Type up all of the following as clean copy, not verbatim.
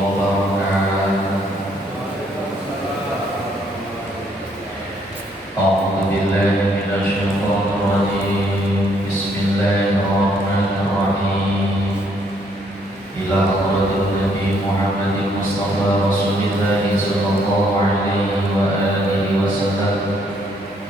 وبركاته. أعوذ بالله من الشيطان الرجيم. بسم الله الرحمن الرحيم. إلى حضرة النبي محمد المصطفى رسول الله صلى الله عليه وآله وسلم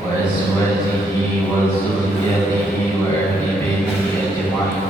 وأزواجه وذريته وأهل بيته أجمعين،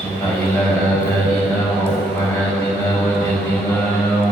ثم إلى آبائنا وأمهاتنا وجدنا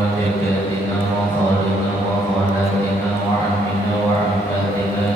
وجداتنا وخالنا وخالاتنا وعمنا وعماتنا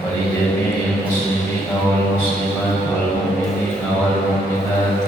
ولجميع المسلمين والمسلمات والمؤمنين والمؤمنات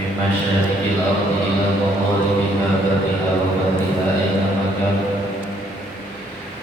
من مشارق الأرض إلى مغاربها برها وبرها أينما كانوا،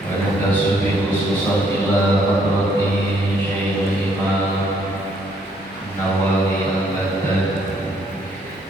وننتسب خصوصا إلى حضرة شيخ الإمام النووي البغدادي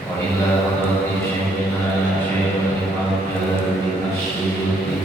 وإلى حضرة شيخنا شيخ الإمام جلال الدين السيوطي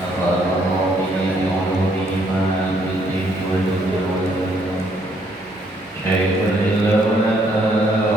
نفعنا الله بعلومهما في الدين والدنيا والآخرة. شيخا لله لنا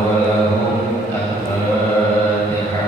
ولهم الفاتحة.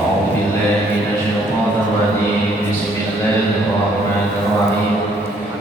أعوذ بالله من الشيطان الرجيم. بسم الله الرحمن الرحيم.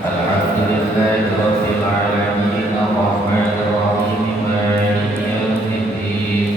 الحمد لله رب العالمين الرحمن الرحيم مالك يوم الدين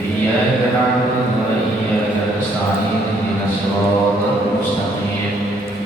إياك نعبد وإياك نستعين اهدنا الصراط المستقيم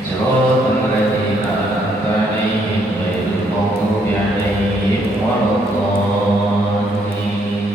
صراط الذين أنعمت عليهم غير المغضوب عليهم ولا الضالين.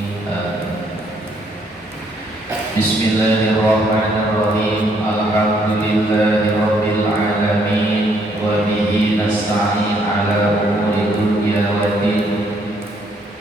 بسم الله الرحمن الرحيم. الحمد لله رب العالمين وبه نستعين على أمور الدنيا والدين.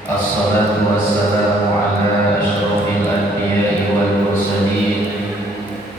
الصلاة والسلام على أشرف الأنبياء والمرسلين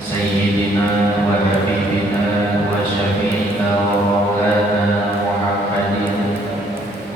سيدنا وحبيبنا وشفيعنا ومولانا محمد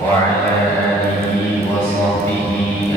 وعلى آله وصحبه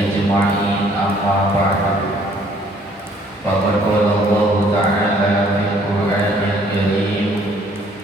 أجمعين. أما بعد، فقد قال الله تعالى في القرآن الكريم: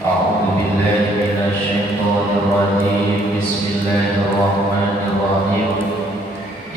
أعوذ بالله من الشيطان الرجيم. بسم الله الرحمن الرحيم.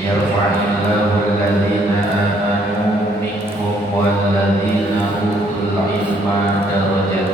يرفع الله الذين آمنوا منكم والذين أوتوا العلم درجات.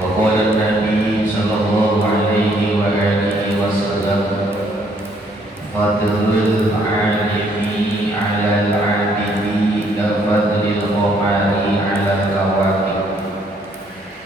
وقال النبي صلى الله عليه وآله وسلم: فضل العالم على العابد كفضل القمر على الكواكب.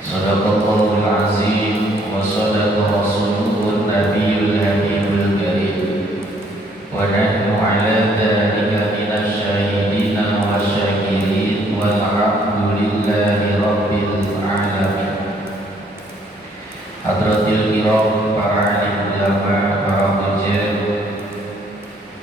Sadaqallahul azim wa sadaqa rasulun nabiyul habibul karim wa nahnu ala dhalika minasy syahidina wa syakirin walhamdulillahi rabbil alamin. Hadratil kiram, para alim ulama, para hujjah,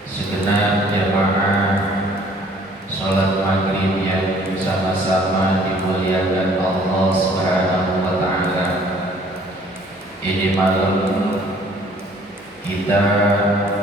segenap jamaah salat maghrib yang sama-sama dimuliakan Allah Subhanahu wa taala. Ini malam kita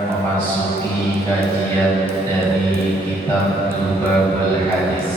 memasuki kajian dari kitab Lubabul Hadis,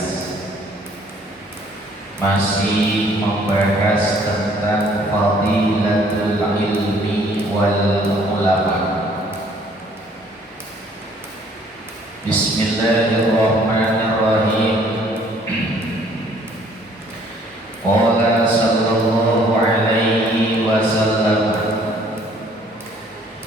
masih membahas tentang fadilatul ilmi wal ulama. Bismillahirrahmanirrahim. Qala sallallahu alaihi wasallam,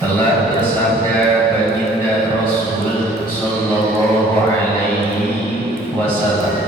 telah bersabda baginda Rasul sallallahu alaihi wasallam: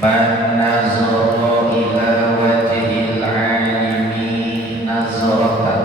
Man nazara ila wajhil alimi nazaratan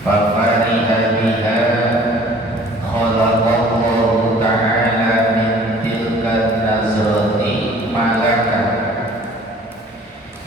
fafariha biha khalaqallahu ta'ala min tilka nazrati malakan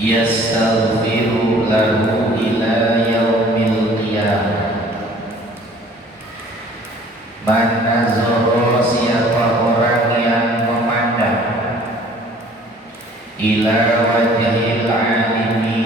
yastaghfiru lahu ila yaumil qiyamah. Man nazara, siapa orang yang memandang, ila wajhil alimi,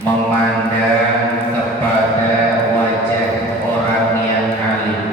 memandang kepada wajah orang yang alim,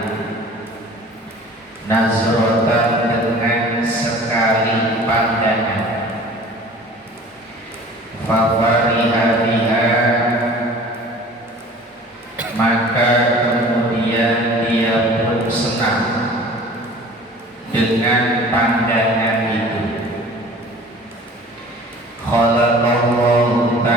nazrotan dengan sekali pandangan, fafariha biha, maka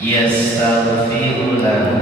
yastaghfiru lahu,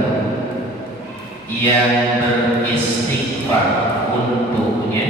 yang beristighfar untuknya,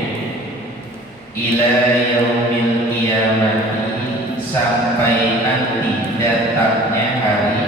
ila yaumil qiyamati, sampai nanti datangnya hari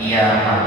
kiamat.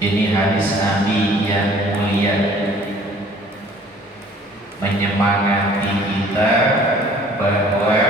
Ini hadis Nabi yang mulia, menyemangati kita bahwa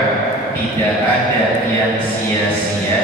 tidak ada yang sia-sia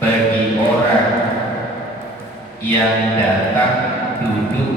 bagi orang yang datang duduk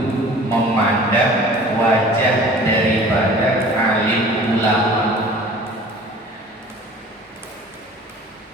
memandang wajah daripada alim ulama,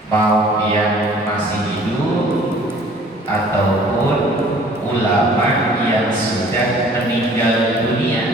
mau yang masih hidup ataupun ulama yang sudah meninggal dunia.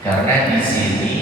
Karena di sini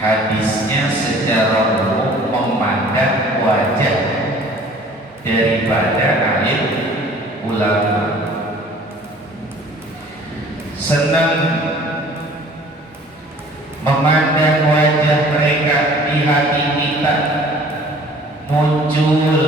hadisnya secara umum memandang wajah daripada alim ulama. Senang memandang wajah mereka di hati kita, muncul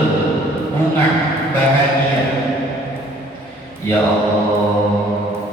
bunga bahagia. Ya Allah,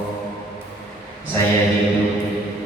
saya hidup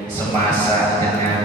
semasa dengan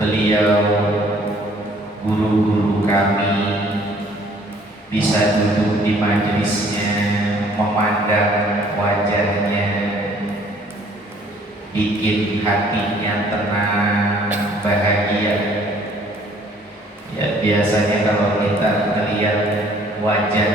beliau, guru-guru kami, bisa duduk di majelisnya, memandang wajahnya, bikin hatinya tenang, bahagia. Ya, biasanya kalau kita melihat wajah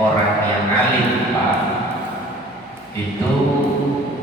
orang yang alim, Pak, itu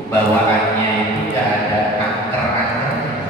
bawaannya itu gak ada angker-angkernya,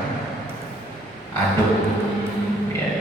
aduk, ya,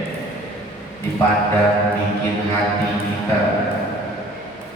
dipandang bikin hati kita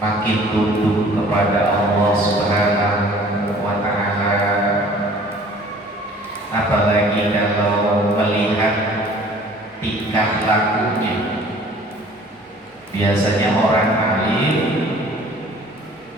makin tunduk kepada Allah Subhanahu wa Ta'ala. Apalagi kalau melihat tingkah lakunya. Biasanya orang alim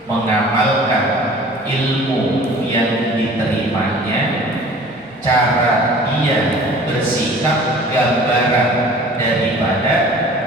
mengamalkan ilmu yang diterimanya, cara dia bersikap gambaran daripada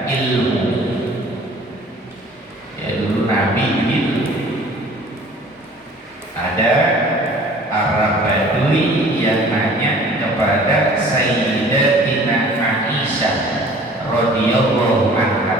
ilmu. Ya, dulu Nabi begitu. Ada Arab Badui yang nanya kepada Sayyidatina Aisyah radhiyallahu anha,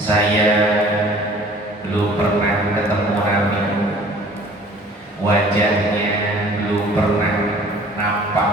saya belum pernah ketemu Nabi, wajahnya belum pernah nampak,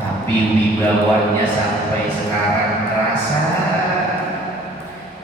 tapi wibawanya sampai sekarang terasa,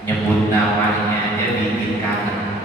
nyebut namanya aja bikin kangen.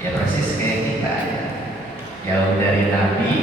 Ya persis kayak kita, jauh dari Nabi,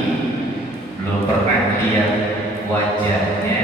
belum pernah lihat wajahnya,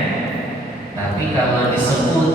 tapi kalau disebut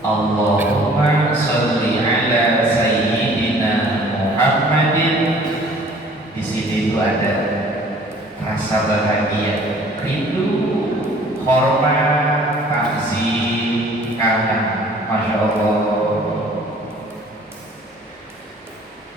Allahumma sholli ala sayyidina Muhammadin, di sini itu ada rasa bahagia, rindu, hormat, takzim, kangen. Masya Allah.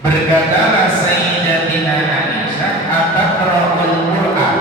Berkatalah Sayyidatina Aisyah, ataqra'ul Qur'an,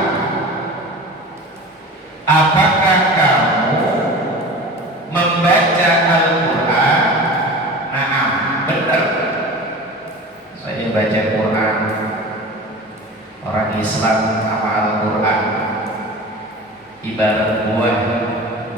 apakah kamu membaca Al-Quran? Naam, benar, saya baca Quran. Orang Islam sama Al-Quran ibarat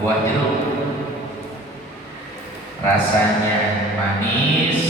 buah jeruk, rasanya manis,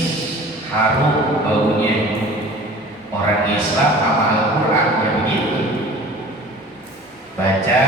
harum baunya. Orang Islam sama Al-Quran ya begitu, baca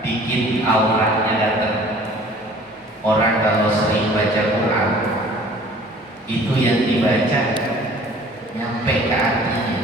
bikin auranya datang. Orang kalau sering baca Quran, itu yang dibaca nyampe ke hatinya.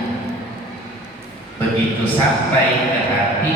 Begitu sampai ke hati,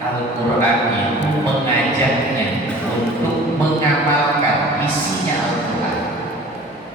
Al-Quran itu mengajaknya untuk mengamalkan isinya Al-Quran.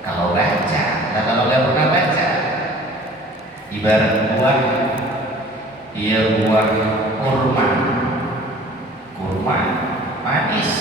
Kalau baca, dan kalau nggak pernah baca, ibarat buah, dia buah kurma, kurma manis,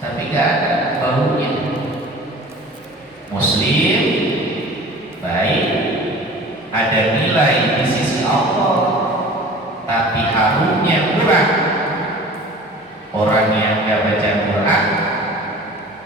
tapi gak ada baunya. Muslim baik, ada nilai di sisi Allah, tapi harumnya kurang. Orang yang nggak baca Quran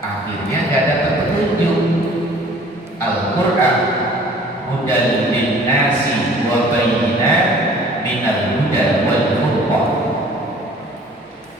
akhirnya nggak dapat petunjuk. Al-Quran hudan linnasi wa bayyinat minal huda wal furqan.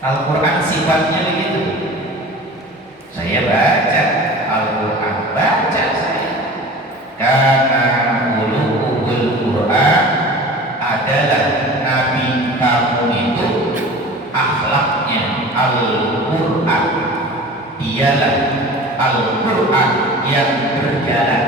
Al-Quran sifatnya begitu. Saya baca Al-Quran, baca saya. Karena ulul Quran adalah Nabi kamu itu akhlaknya Al-Quran, ialah Al-Quran yang berjalan.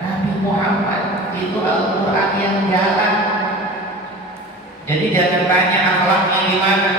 Nabi Muhammad itu Al-Quran yang jalan. Jadi jangan tanya akhlaknya gimana,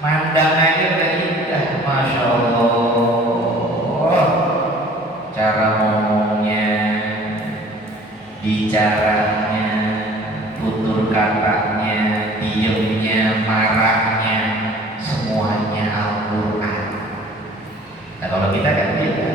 mandang aja udah indah, masya Allah. Cara ngomongnya, bicaranya, tutur katanya, diemnya, marahnya, semuanya Al-Quran. Nah kalau kita kan beda.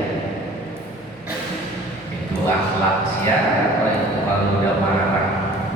Itu akhlak siapa itu kalau udah marah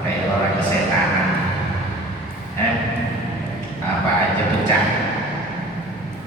kayak orang kesetanan. Apa aja pecah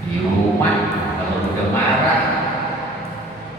di rumah kalau udah marah,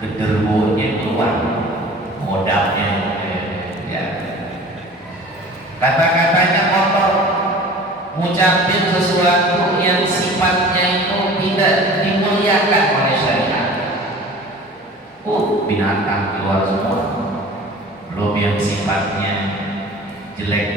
genderwonya keluar, modalnya ya. Kata-katanya kotor, ngucapin sesuatu yang sifatnya itu tidak dimuliakan oleh syariat. Binatang keluar semua, belum yang sifatnya jelek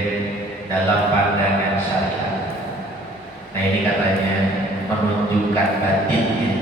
dalam pandangan syariat. Nah ini katanya menunjukkan batinnya,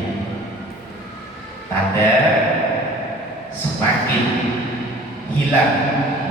tanda semakin hilang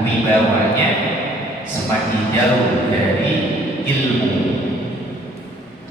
wibawanya, semakin jauh dari ilmu,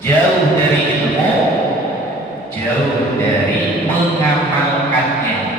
jauh dari ilmu, jauh dari mengamalkannya.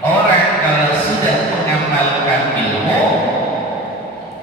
Orang kalau sudah mengamalkan ilmu,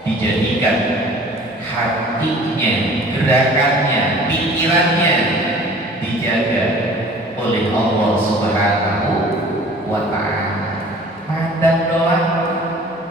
dijadikan hatinya, gerakannya, pikirannya dijaga oleh Allah Subhanahu wa ta'ala. Mandang doang,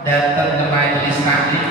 datang ke majelis taklim,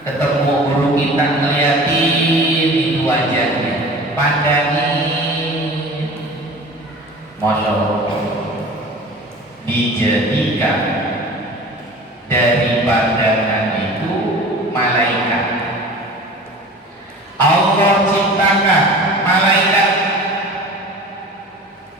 ketemu guru kita, ngeliatin itu wajahnya, pandangin, masya Allah. Dijadikan dari pandangan itu malaikat. Allah ciptakan malaikat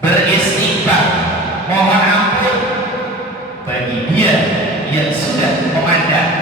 beristighfar, mohon ampun bagi dia yang sudah memandang.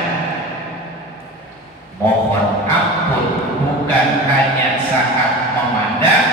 Mohon ampun bukan hanya saat memandang,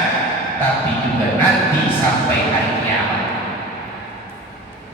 tapi juga nanti sampai hari kiamat.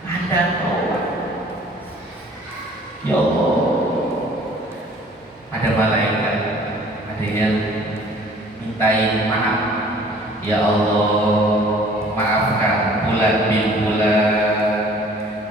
Mandang doang. Ya Allah, ada malaikat, ada yang mintain maaf. Ya Allah, maafkan bulan bin bulan,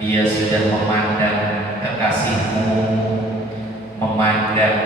dia sudah memandang kekasihmu, memandang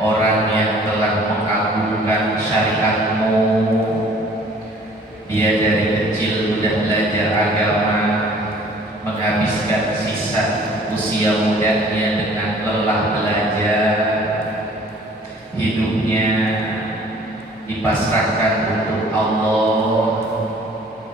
orang yang telah mengagungkan syariatmu. Dia dari kecil sudah belajar agama, menghabiskan sisa usia mudanya dengan lelah belajar. Hidupnya dipasrahkan untuk Allah.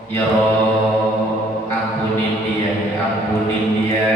Ya Rob, ampunin dia, ampunin dia.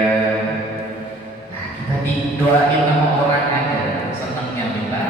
Nah, kita didoain sama orang aja, senangnya minta.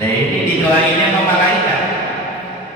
Nah ini didoainnya sama malaikat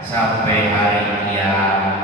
sampai hari kiamat.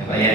Ya Pak ya,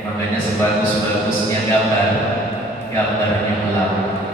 makanya sebagus-bagusnya gambarnya ulama.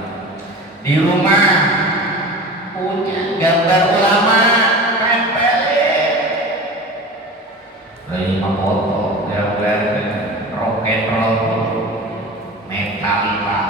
Di rumah punya gambar ulama, tempelin. Ini mah foto, gambar rock and roll, Metallica,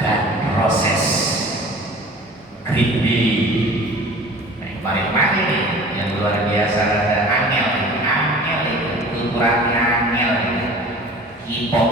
Gun Roses, Green Day. Nah, kemarin nih yang luar biasa, ada angel itu ukurannya angel, K-pop,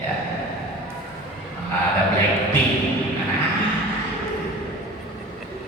ya, ada Blackpink.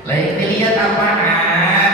Lagi lihat apaan?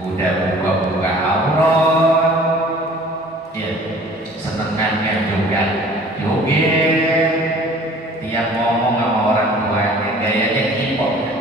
Udah buka-buka aurat, ya, senengannya juga joget, tiap ngomong sama orang tuanya gayanya K-pop.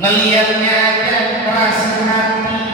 ngelihatnya aja keras hati.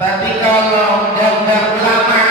Tapi kalau gambar ulama,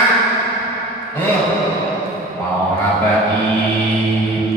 mau abadi,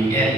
ya,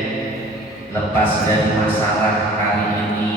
lepas dari masalah hari ini.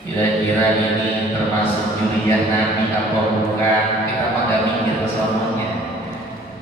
Kira-kira ini termasuk juriah Nabi apa bukan? Kita mah gak mikir kesononya.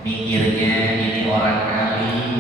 Mikirnya ini orang alim,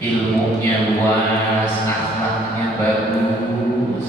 ilmunya luas, akhlaknya bagus,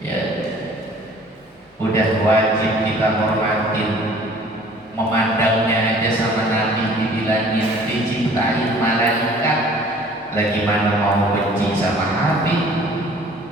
ya udah wajib kita hormatin. Memandangnya aja sama Nabi dibilangin dicintai malaikat, lagi mana mau benci sama Habib?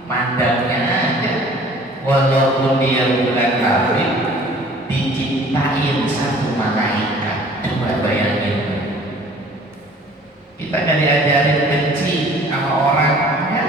Mandangnya aja, walaupun dia bukan Habib, dicintain satu malaikat. Coba bayangin, kita gak diajarin benci sama orang ya.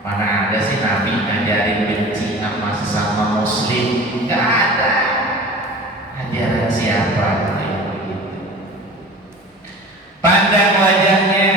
Mana ada sih Nabi ngajarin benci sama sesama muslim? Gak ada. Ajaran siapa yang begitu? Pandang wajahnya,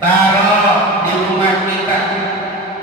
taruh di rumah kita.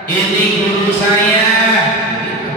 Ini guru saya. Begitu.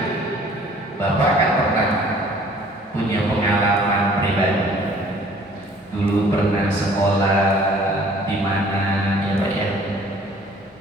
Bapak kan pernah punya pengalaman pribadi. Dulu pernah sekolah di mana ya Pak ya,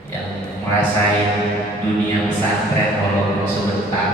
yang merasain dunia pesantren walaupun sebentar,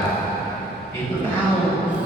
itu tahu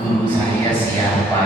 guru saya siapa.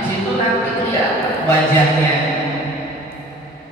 Di situ nanti kelihatan wajahnya.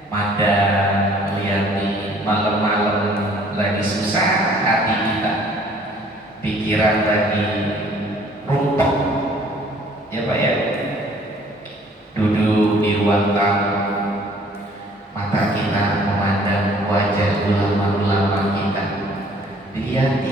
Madang, lihat malam-malam lagi susah hati kita, pikiran lagi runtuh, ya Pak ya. Duduk di ruang tamu, mata kita memandang wajah ulama-ulama kita, dilihat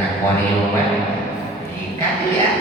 akuarium ikan, dilihat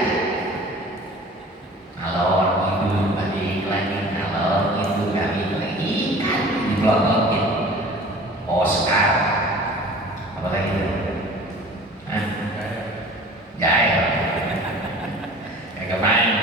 kalau hidup balik lagi, kalau itu balik lagi ikan dipelototin. Oscar apa lagi? Jair kagak main.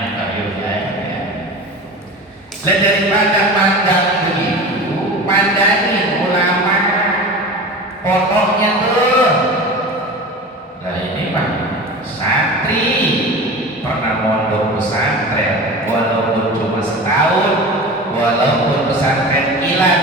Dan daripada pandang begitu, pandangin ulama, fotonya tuh. Nah ini mah santri pernah mondok pesantren, walaupun cuma setahun, walaupun pesantren kilat,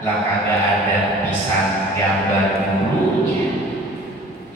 lah kagak ada pisang gambar gurunya,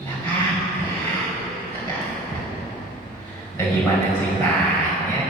lah kagak. Dan gimana ceritanya?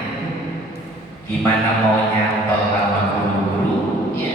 Gimana mau nyantol sama guru-guru? Ya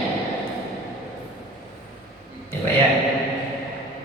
Pak ya,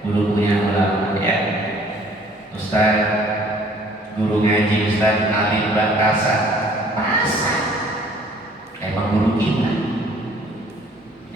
guru punya ulama ya. Ustaz, guru ngaji Ustaz Alim Bantasa, masa emang guru kita?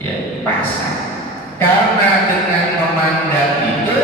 Ya masa? Karena dengan memandang itu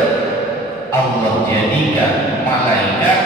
Allah jadikan malaikat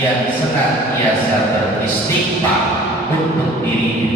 yang senantiasa beristighfar untuk diri.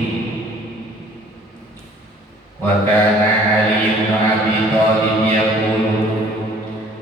Wa kana Ali bin Abi Thalib yaqulu,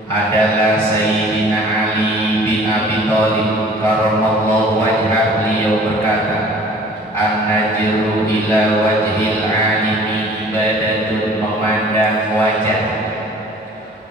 adalah Sayyidina Ali bin Abi Thalib karramallahu wajhahu, beliau berkata, an-najru ila wajhil alimi ibadatun, memandang wajah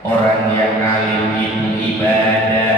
orang yang alim itu ibadah,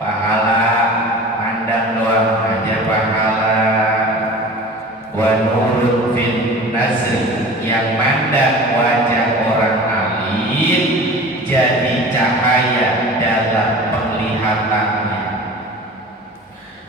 pahala. Pandang doang aja pahala. Wa nurun fin nazri, yang mandang wajah orang alim jadi cahaya dalam penglihatannya.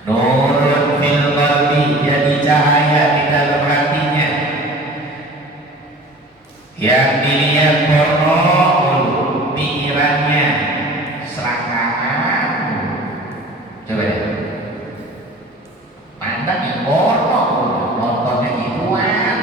Nurun fil qalbi, jadi cahaya di dalam hatinya. Yang dilihat porno, pikirannya selangkangan. Coba ya, mandang yang porno, nontonnya gituan,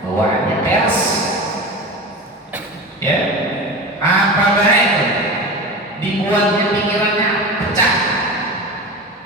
bawaannya pers, ya apa baik dibuatnya pikirannya pecah.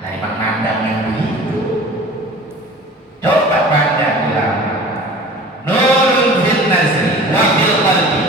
Lah emang mandang yang begitu. Coba pandang ulama, nurun fil nazri wa fil qalbi,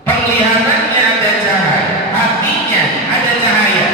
penglihatannya ada cahaya, hatinya ada cahaya,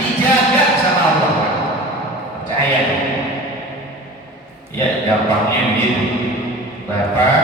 dijaga sama Allah. Percaya ya, gampangnya gitu. Bapak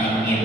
ingin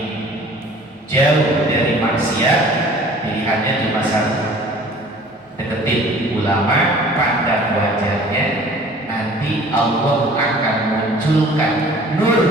jauh dari maksiat, pilihannya cuma satu: deketin ulama, pandang wajahnya, nanti Allah akan munculkan nur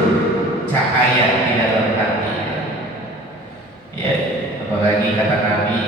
cahaya di dalam hati. Ya, apalagi kata Nabi,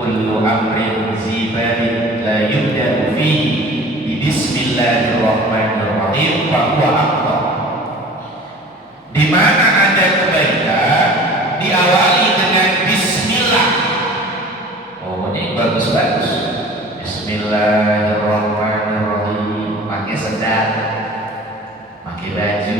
kullu amrin zibalin la yubda'u fihi bismillahirrahmanirrahim fa huwa afdal. Di mana ada kebaikan diawali dengan bismillah. Oh, ini bagus-bagus. Bismillahirrahmanirrahim. Pakai sendal, pakai baju,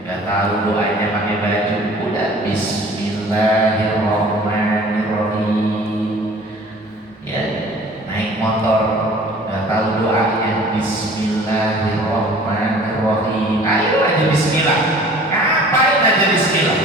nggak tahu doanya pakai baju, udah Bismillahirrahmanirrahim. Ya, naik motor, nggak tahu doanya, Bismillahirrahmanirrahim. Ayo aja Bismillah. Ngapain aja Bismillah?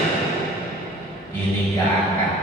Ini gak akan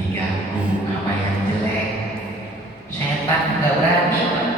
diganggu sama yang jelek. Setan gak berani, Pak.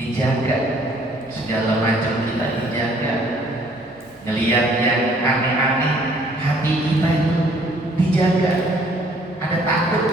Dijaga, segala macam kita dijaga. Ngelihat yang aneh-aneh, hati kita itu dijaga. Ada takut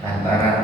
lantaran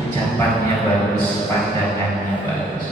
ucapannya bagus, pandangannya bagus.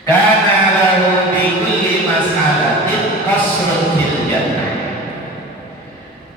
Karena lahu bi kulli mas'alatin qasrun fil jannah.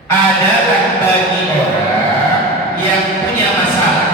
Adalah bagi orang yang punya masalah,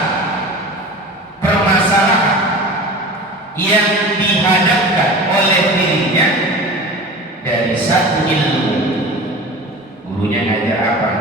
permasalahan yang dihadapkan oleh dirinya dari satu ilmu. Gurunya ngajar apa?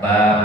Bab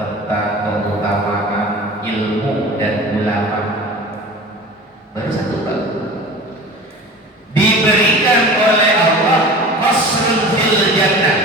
tentang keutamaan ilmu dan ulama. Baru satu bab. Diberikan oleh Allah qasrun fil jannah,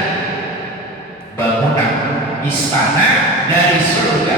bangunan istana dari surga.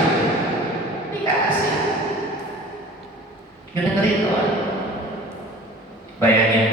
Dikasih. Dengerin doa. Bayangin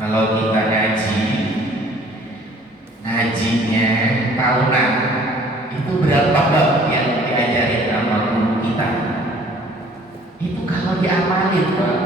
kalau kita ngajinya tahunan, itu berapa bab yang diajarin sama guru kita? Itu kalau diamalin, Pak,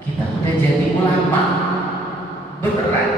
kita udah jadi ulama beneran.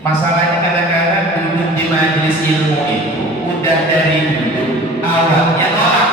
Masalahnya kadang-kadang duduk di majelis ilmu itu udah dari dulu awalnya nolak,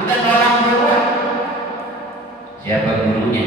udah nolak duluan. Siapa gurunya?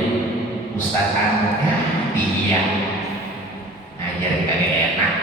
Ustaz Anu. Ya, dia ngajar kagak enak.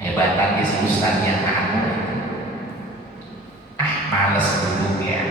Hebatannya si Ustaznya Anu. Males duduk ya.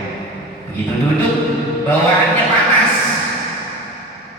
Begitu duduk, bawaannya panas,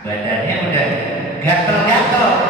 badannya udah gatel-gatel,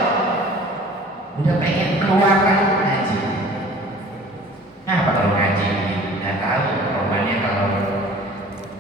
udah pengen keluar ngaji. Apa kalau ngaji ini? Nggak tahu. Rupanya kalau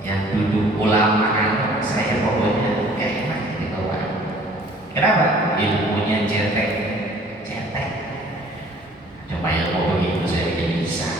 yang duduk ulamaan, saya pokoknya gak enak di bawah. Kenapa? Ilmunya cetek. Coba ilmu begitu saya tidak bisa.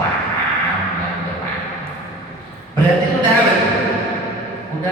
Paham. Berarti udah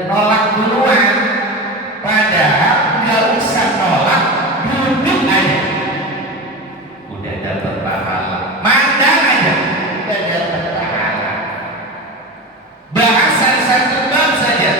nolak duluan. Padahal nggak usah nolak, duduk aja udah dapat pahala. Mandang aja udah dapat pahala. Bahasan satu bab saja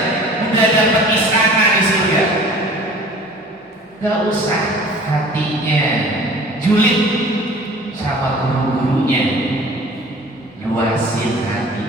udah dapat istana di surga. Nggak usah hatinya julid sama guru-gurunya, luasin hatinya.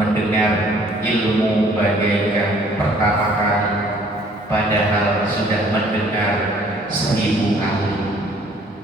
Mendengar ilmu bagaikan pertama kali, padahal sudah mendengar 1000 kali.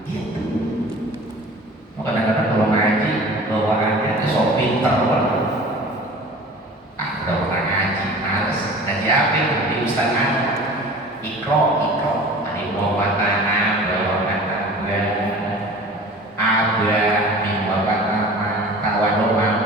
Itu. Kadang-kadang kalau ngaji bawaannya sok pinter banget. Udah pernah ngaji, males. Ngaji apa itu? Di Ustaz Anu. Ikro. Hari bawa tanah, bawa kata abah, mimba nama, kawan doa,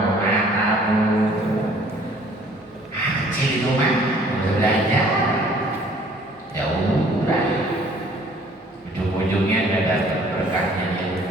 di rumah belajar, ya udah, ujung-ujungnya nggak dapat berkahnya dia.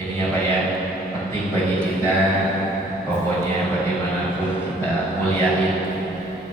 Ini apa ya, penting bagi kita, pokoknya bagaimanapun kita muliain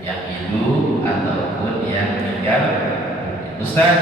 yang hidup ataupun yang meninggal. Ustaz,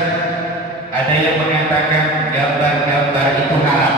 ada yang mengatakan gambar-gambar itu haram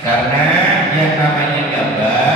karena yang namanya gambar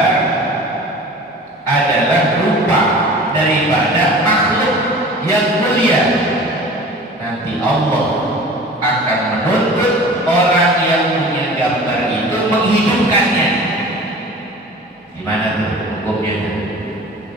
Gimana tuh hukumnya?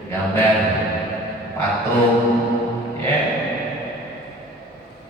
Gambar patung, ya.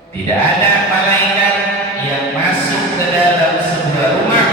Tidak ada malaikat yang masuk ke dalam sebuah rumah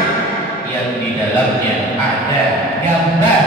yang di dalamnya ada gambar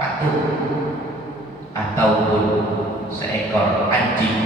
patung ataupun seekor anjing.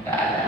Tidak ada.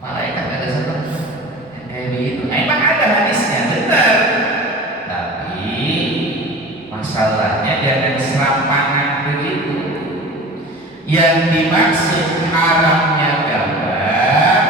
Malaikat ada seperti kayak begitu. Emang ada hadisnya, benar. Tapi masalahnya jangan serampangan begitu. Yang dimaksud haramnya gambar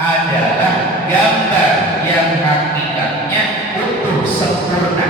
adalah gambar yang hakikatnya utuh sempurna.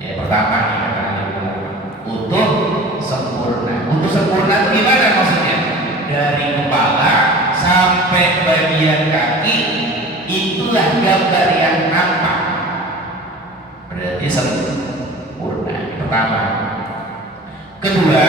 Ya, pertama utuh sempurna. Utuh sempurna itu gimana maksudnya? Dari kepala sampai bagian kaki, itulah gambar yang nampak. Berarti sempurna. Pertama. Kedua,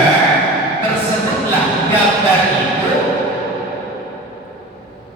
tersebutlah gambar itu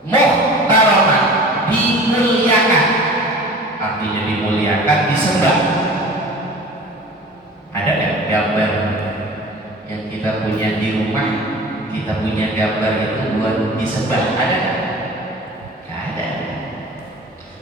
muhtaramah, dimuliakan. Artinya dimuliakan, disembah. Ada nggak gambar yang kita punya di rumah, kita punya gambar itu buat disembah? Ada nggak? Nggak ada.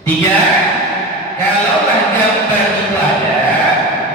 Tiga, kalaulah gambar itu ada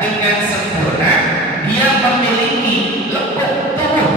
dengan sempurna, dia memiliki lekuk tubuh.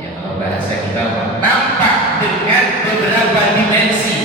Ya, kalau bahasa kita nampak dengan beberapa dimensi.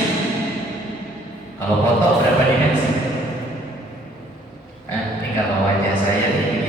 Kalau foto berapa dimensi? Ini kalau wajah saya ini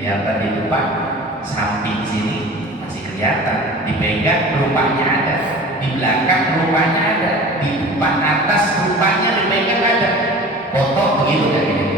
kelihatan di depan, samping sini masih kelihatan, dipegang rupanya ada, di belakang rupanya ada, di depan atas rupanya dipegang ada. Foto begitu kan ini?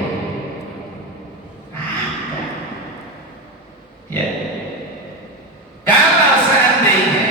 Ada. Ya. Kalau seandainya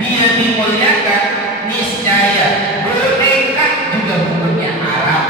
dia dimuliakan, niscaya boneka juga hukumnya haram.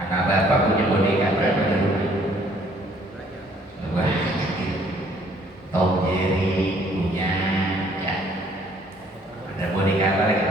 Anak bapak punya boneka berapa di rumah? Banyak. Tom Jerry punya, ya. Ada boneka apa lagi?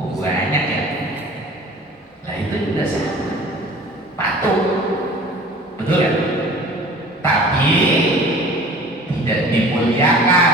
Oh, banyak ya. Nah itu juga sama. Patung, betul kan? Tapi tidak dimuliakan.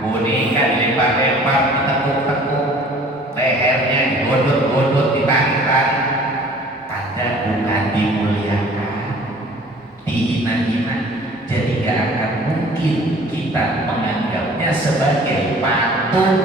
Boneka dilempar-lempar, ditekuk-tekuk, lehernya digodot-godot, ditarik-tarik. Tanda bukan dimuliakan, dihina-hina. Jadi gak akan mungkin kita menganggapnya sebagai patung.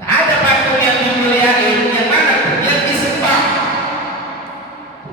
Nah, ada patung yang dimuliakan, yang mana tuh? Yang disembah.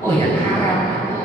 Oh, yang haram itu.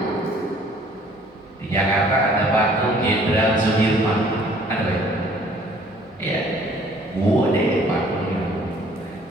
Di Jakarta ada patung Jenderal Sudirman. Ada ya? Iya. Deh patungnya.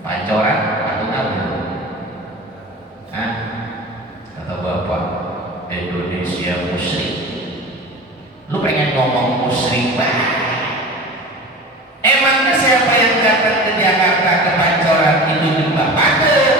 Pancoran, patung apa? Hah? Kata bapak, Indonesia musyrik. Lu pengen ngomong musyrik banget? Emangnya siapa yang datang ke Jakarta ke Pancoran itu nyembah patung?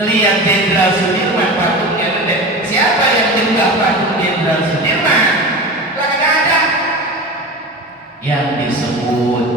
Ngelihat Jenderal Sudirman patungnya gede. Siapa yang nyembah patung Jenderal Sudirman? Lah kagak ada. Yang disebut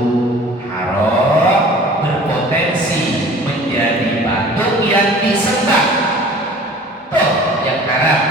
haram berpotensi menjadi patung yang disembah. Tuh yang haram.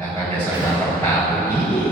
Nah kagak salah tahu gitu.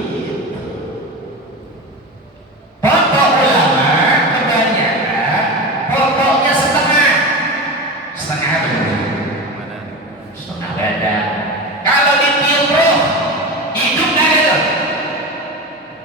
Foto ulama kebanyakan fotonya setengah benar. Setengah badan. Kalau ditiup roh, hidup nggak ada.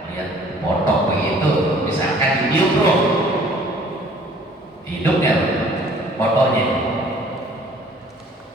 Lihat foto begitu, misalkan ditiup roh, hidup nggak fotonya?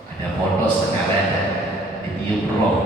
Ada foto setengah badan, ditiup roh,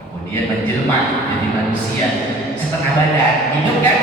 kemudian menjelma jadi manusia setengah badan, hidup nggak?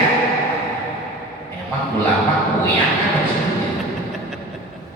Emang ulama kuyang kan maksudnya?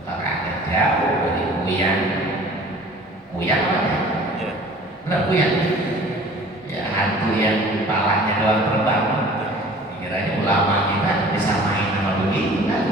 Agak jauh dari kuyang. Kuyang apa ya? Benar kuyang? Ya hantu yang kepalanya doang terbang. Kiranya ulama kita bisa main sama begitu kan?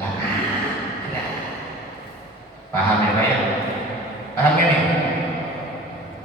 Lah ada. Paham ya Pak ya? Paham kan nih?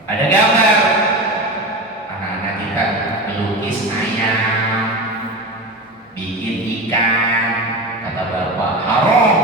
Ada gambar anak-anak kita melukis ayam, bikin ikan, kata bapak haram,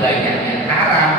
banyak yang haram,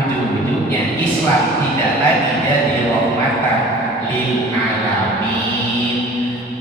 ujung-ujungnya Islam tidak lagi jadi rahmatan lil alamin.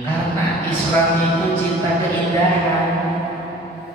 Karena Islam itu cinta keindahan.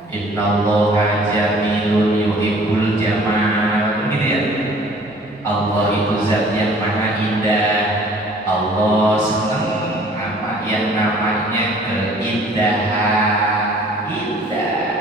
Innallaha jamilun yuhibbul jamal. Begitu ya. Allah itu zat yang maha indah. Allah senang apa yang namanya keindahan. Indah.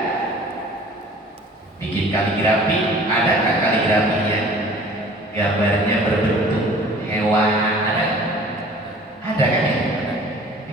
Bikin kaligrafi, ada nggak kaligrafi yang gambarnya berbentuk hewan? Ada kan ya?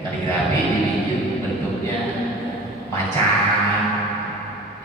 Kaligrafi dibikin bentuknya macan,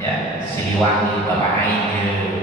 ya, Siliwangi, Bapak Aing,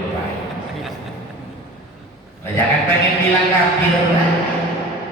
Bapak Aing. Jangan pengen bilang kafir lah,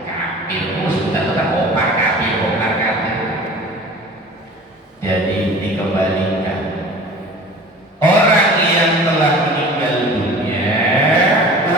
kafir, sudah tetap opar kafir, opar kafir. Jadi dikembalikan orang yang telah meninggal dunia,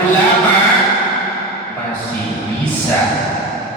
ulama masih bisa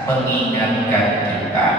mengingatkan kita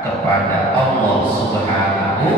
kepada Allah Subhanahu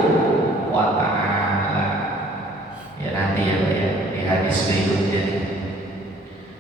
wa Ta'ala. Ya nanti ya di hadis berikutnya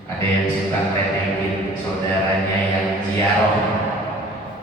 ada yang suka ledekin saudaranya yang ziarah.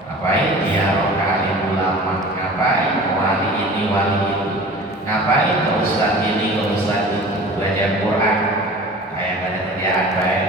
Ngapain ziarah ke alim ulama? Ngapain wali ini wali itu? Ngapain ke ustaz ini ke ustaz itu? Belajar Quran kayak ada kerjaan baik.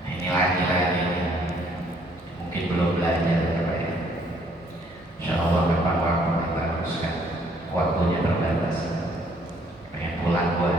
Nah, ini lagi mungkin belum belajar apa ya. Insyaallah kapan waktu kita teruskan, waktunya terbatas. Pengen pulang gue,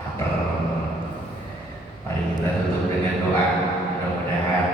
lapar. Mari kita tutup dengan doa. Mudah-mudahan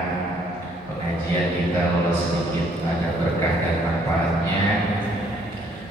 pengajian kita walau sedikit ada berkah dan manfaatnya.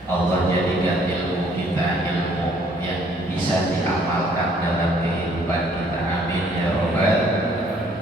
Allah jadikan ilmu kita ilmu yang bisa diamalkan dalam kehidupan kita. Amin ya robbal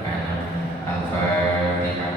alamin. Al-Fatihah.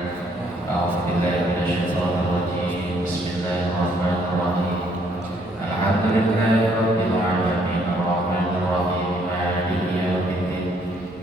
A'udzubillahi minasyaitonir rajim. Bismillahirrahmanirrahim. Alhamdulillahirabbil alamin. Arrahmanir rahim. Maliki yaumiddin.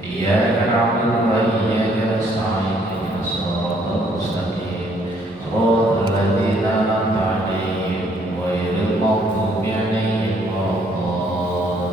Iyyaka na'budu wa iyyaka nasta'in. Ihdinas siratal mustaqim. Shiratal ladzina an'amta 'alaihim ghairil maghdubi 'alaihim waladdallin.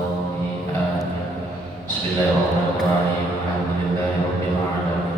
Bismillahirrahmanirrahim. Alhamdulillahirabbil alamin.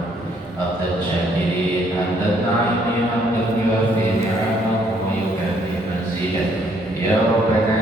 Abdan syakirin, hamdan na'imin, hamdan yuwafi ni'amahu wa yukafi mazidah. Ya Rabbana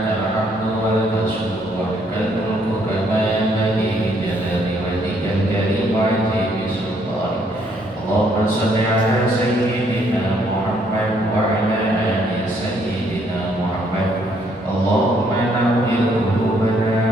lakal hamdu wa lakal syukru wa lakal mulku kama yanbaghi li jalali wajhikal karim wa 'azimi sultanik. Allahumma shalli ala sayyidina Muhammad wa ala ali sayyidina Muhammad. Allahumma nawwir qulubana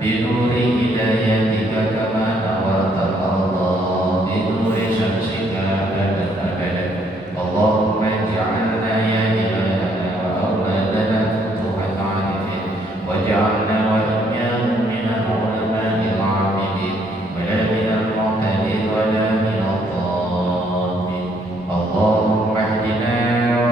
bi nuri hidayatika kama nawwarta Allah bi nuri syamsika abadan abadan. Allahumma ij'alna ya ilahana wa awladana futuhat 'arifin waj'alna wa iyyahum minal ulama'il 'abidin wa la minal mu'tadin wa la minal dhalin. Allahumma ihdina wa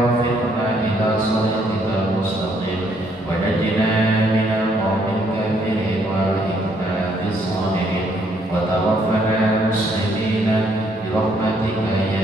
waffiqna ila siratikal mustaqim wa najina minal qawmil kafirin wa alhiqna bis-shalihin wa tawaffana muslimina bi rahmatika ya